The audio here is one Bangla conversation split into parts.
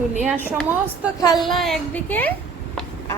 দুনিয়ার সমস্ত খেলনা একদিকে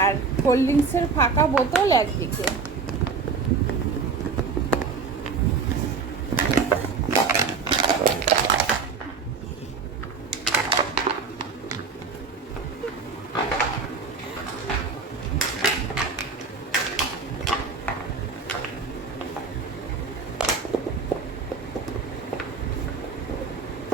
আর কোল্ড ড্রিঙ্কসের ফাঁকা বোতল একদিকে।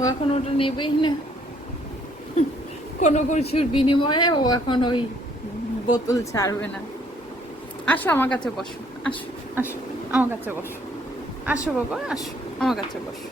ও এখন ওটা নেবেই না, কোনো কিছুর বিনিময়ে ও এখন ওই বোতল ছাড়বে না। আসো আমার কাছে বসো, আসো আসো আমার কাছে বসো, আসো বাবা আসো আমার কাছে বসো,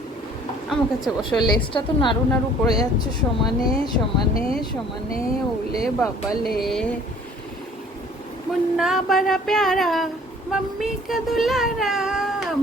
আমার কাছে বসো। লেজটা তো নাড়ু নাড়ু করে যাচ্ছে সমানে সমানে সমানে। ওলে বাবালে, मुन्ना बड़ा प्यारा मम्मी का दुलारा,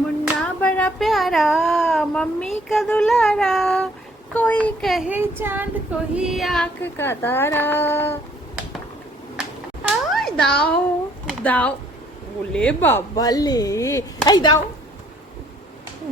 मुन्ना बड़ा प्यारा मम्मी का दुलारा, कोई कहे चांद कोई आँख का तारा। आय दाओ दाओ, ওলে বাবা লে, এই দাও,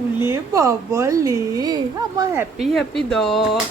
ওলে বাবা লে, আমার হ্যাপি হ্যাপি ডগ।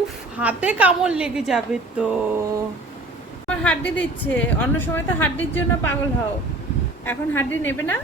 উফ, হাতে কামড় লেগে যাবে তো। আমার হাড্ডি দিচ্ছে, অন্য সময় তো হাড্ডির জন্য পাগল হও, এখন হাড্ডি নেবে না?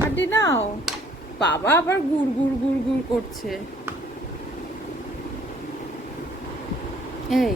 হাড্ডি নাও। বাবা আবার গুড় গুড় গুড় গুড় করছে। এই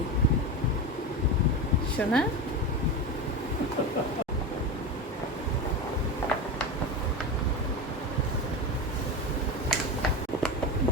শোনা,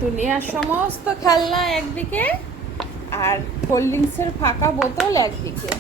দুনিয়ার সমস্ত খেলনা একদিকে আর কোল্ড ড্রিঙ্কসের ফাঁকা বোতল একদিকে।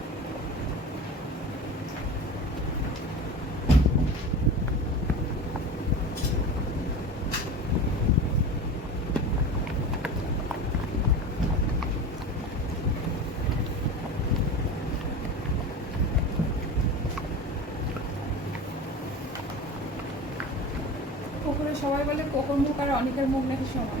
পুকুরে সবাই বলে কোকর মুখ আর অনেকের মুখ নাকি সমান,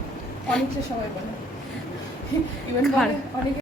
অনেকটা সবাই বলে, ইভেন বলে অনেকে